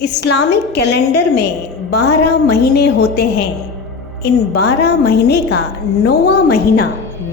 Islamic calendar में 12 महीने होते हैं। इन 12 महीने का 9वां महीना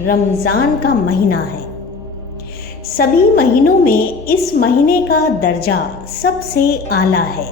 रमज़ान का महीना है। सभी महीनों में इस महीने का दर्जा सबसे आला है।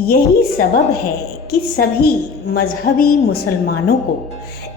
यही सबब है कि सभी मजहबी मुसलमानों को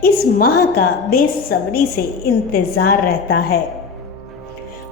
इस माह का बेसब्री से इंतज़ार रहता है।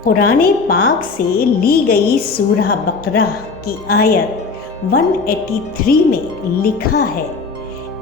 कुरान पाक से ली गई सूरह बकरा की आयत 183 में लिखा है,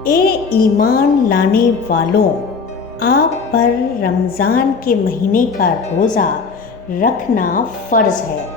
ए ईमान लाने वालों, आप पर रमज़ान के महीने का रोज़ा रखना फ़र्ज़ है,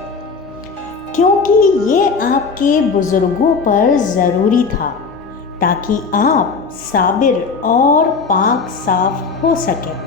क्योंकि ये आपके बुज़ुर्गों पर ज़रूरी था ताकि आप साबिर और पाक साफ हो सकें।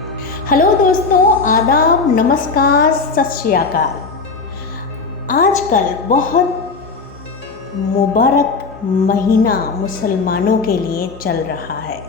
हेलो दोस्तों, आदाब, नमस्कार, सत श्री अकाल। आजकल बहुत मुबारक महीना मुसलमानों के लिए चल रहा है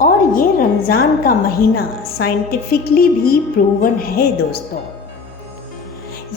और ये रमज़ान का महीना साइंटिफिकली भी प्रूवन है। दोस्तों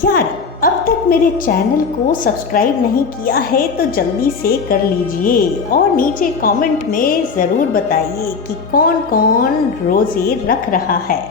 यार, अब तक मेरे चैनल को सब्सक्राइब नहीं किया है तो जल्दी से कर लीजिए और नीचे कमेंट में ज़रूर बताइए कि कौन कौन रोज़े रख रहा है।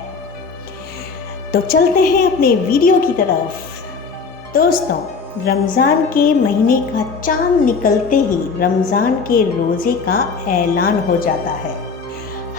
तो चलते हैं अपने वीडियो की तरफ। दोस्तों, रमज़ान के महीने का चांद निकलते ही रमज़ान के रोज़े का ऐलान हो जाता है।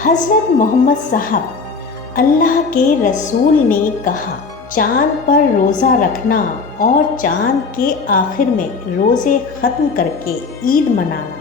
हज़रत मोहम्मद साहब अल्लाह के रसूल ने कहा, चाँद पर रोज़ा रखना और चाँद के आखिर में रोज़े ख़त्म करके ईद मनाना।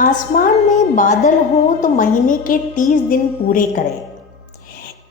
आसमान में बादल हो तो महीने के 30 दिन पूरे करें।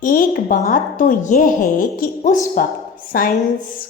एक बात तो यह है कि उस वक्त साइंस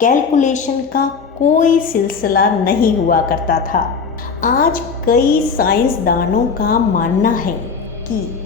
कैलकुलेशन का कोई सिलसिला नहीं हुआ करता था। आज कई साइंसदानों का मानना है कि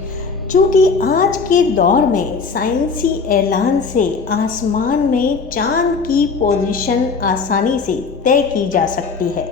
चूँकि आज के दौर में साइंसी ऐलान से आसमान में चाँद की पोजीशन आसानी से तय की जा सकती है,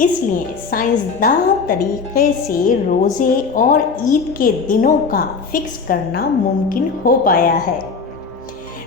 इसलिए साइंसदान तरीक़े से रोज़े और ईद के दिनों का फिक्स करना मुमकिन हो पाया है।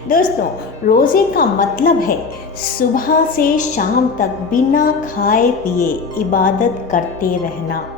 दोस्तों, रोज़े का मतलब है सुबह से शाम तक बिना खाए पिए इबादत करते रहना।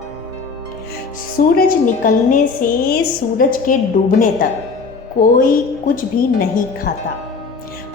सूरज निकलने से सूरज के डूबने तक कोई कुछ भी नहीं खाता,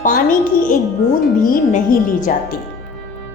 पानी की एक बूंद भी नहीं ली जाती।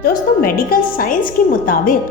दोस्तों, मेडिकल साइंस के मुताबिक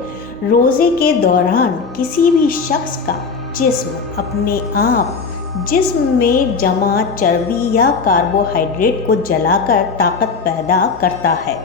रोज़े के दौरान किसी भी शख्स का जिस्म अपने आप जिस्म में जमा चर्बी या कार्बोहाइड्रेट को जलाकर ताकत पैदा करता है।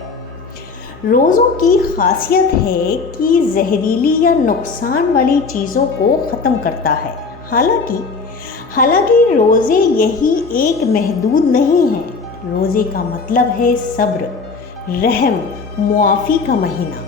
रोज़ों की खासियत है कि जहरीली या नुकसान वाली चीज़ों को ख़त्म करता है। हालांकि रोज़े यही एक महदूद नहीं है। रोज़े का मतलब है सब्र, रहम, मुआफ़ी का महीना।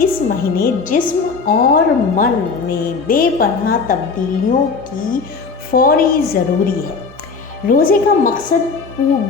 इस महीने जिस्म और मन में बेपनाह तब्दीलियों की फौरी ज़रूरी है। रोज़े का मकसद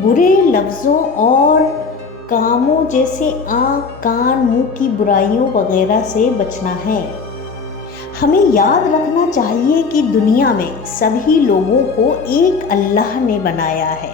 बुरे लफ्ज़ों और कामों जैसे आँख, कान, मुंह की बुराइयों वगैरह से बचना है। हमें याद रखना चाहिए कि दुनिया में सभी लोगों को एक अल्लाह ने बनाया है।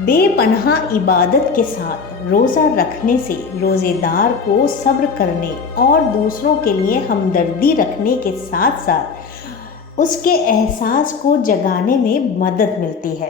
बेपनाह इबादत के साथ रोज़ा रखने से रोज़ेदार को सब्र करने और दूसरों के लिए हमदर्दी रखने के साथ साथ उसके एहसास को जगाने में मदद मिलती है।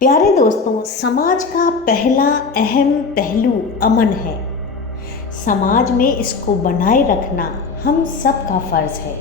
प्यारे दोस्तों, समाज का पहला अहम पहलू अमन है। समाज में इसको बनाए रखना हम सब का फ़र्ज़ है।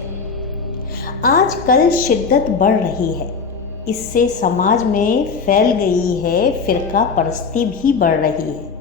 आजकल शिद्दत बढ़ रही है, इससे समाज में फैल गई है फ़िरका परस्ती भी बढ़ रही है।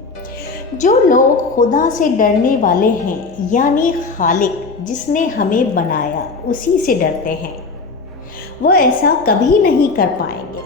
जो लोग खुदा से डरने वाले हैं, यानी खालिक जिसने हमें बनाया उसी से डरते हैं, वो ऐसा कभी नहीं कर पाएंगे।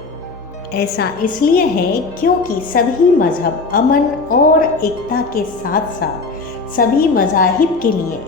ऐसा इसलिए है क्योंकि सभी मज़हब अमन और एकता के साथ साथ सभी मज़ाहिब के लिए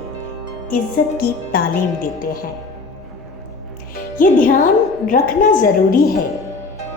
इज़्ज़त की तालीम देते हैं। ये ध्यान रखना ज़रूरी है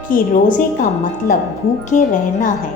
कि रोज़े का मतलब भूखे रहना है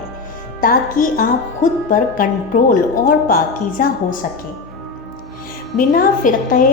ताकि आप खुद पर कंट्रोल और पाकीज़ा हो सकें। बिना फ़िरक़े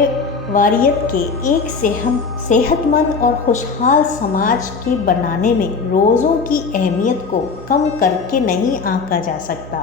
वारियत के एक सेहतमंद और खुशहाल समाज के बनाने में रोज़ों की अहमियत को कम करके नहीं आंका जा सकता।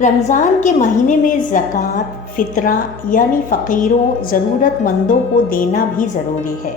رمضان کے مہینے میں زکوٰۃ، فطرہ یعنی فقیروں، ضرورت مندوں کو دینا بھی ضروری ہے۔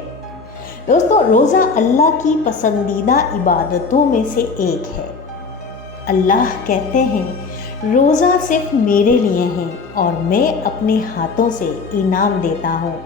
دوستو، روزہ اللہ کی پسندیدہ عبادتوں میں سے ایک ہے۔ اللہ کہتے ہیں، روزہ صرف میرے لیے ہیں اور میں اپنے ہاتھوں سے انعام دیتا ہوں۔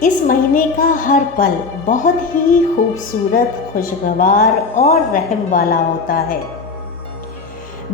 اس مہینے کا ہر پل بہت ہی خوبصورت، خوشگوار اور رحم والا ہوتا ہے۔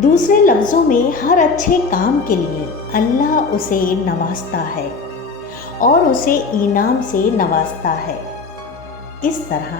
دوسرے لفظوں میں، ہر اچھے کام کے لیے اللہ اسے نوازتا ہے اور اسے انعام سے نوازتا ہے۔ اس طرح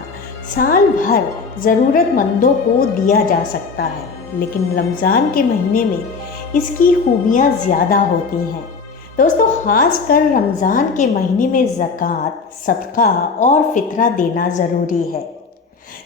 سال بھر ضرورت مندوں کو دیا جا سکتا ہے، لیکن رمضان کے مہینے میں اس کی خوبیاں زیادہ ہوتی ہیں۔ دوستو، خاص کر رمضان کے مہینے میں زکوٰۃ، صدقہ اور فطرہ دینا ضروری ہے،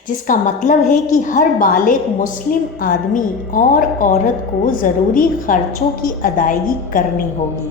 جس کا مطلب ہے کہ ہر بالغ مسلم آدمی اور عورت کو ضروری خرچوں کی ادائیگی کرنی ہوگی۔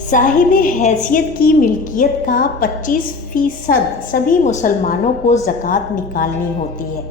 صاحب حیثیت کی ملکیت کا 25% سبھی مسلمانوں کو زکوٰۃ نکالنی ہوتی ہے،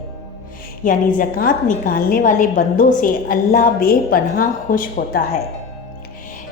یعنی زکوٰۃ نکالنے والے بندوں سے اللہ بے پناہ خوش ہوتا ہے۔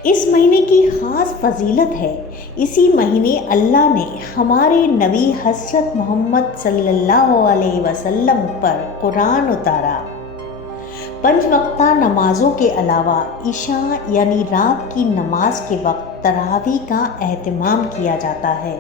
اس مہینے کی خاص فضیلت ہے، اسی مہینے اللہ نے ہمارے نبی حضرت محمد صلی اللہ علیہ وسلم پر قرآن اتارا۔ 5 وقتہ نمازوں کے علاوہ عشاء یعنی رات کی نماز کے وقت تراویح کا اہتمام کیا جاتا ہے،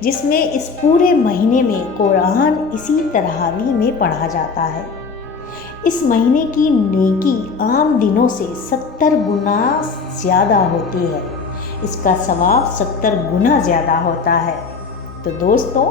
جس میں اس پورے مہینے میں قرآن اسی تراویح میں پڑھا جاتا ہے۔ اس مہینے کی نیکی عام دنوں سے 70 گنا زیادہ ہوتی ہے، اس کا ثواب 70 گنا زیادہ ہوتا ہے۔ تو دوستو،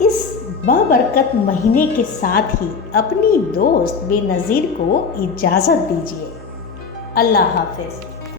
اس بابرکت مہینے کے ساتھ ہی اپنی دوست بے نظیر کو اجازت دیجیے۔ اللہ حافظ۔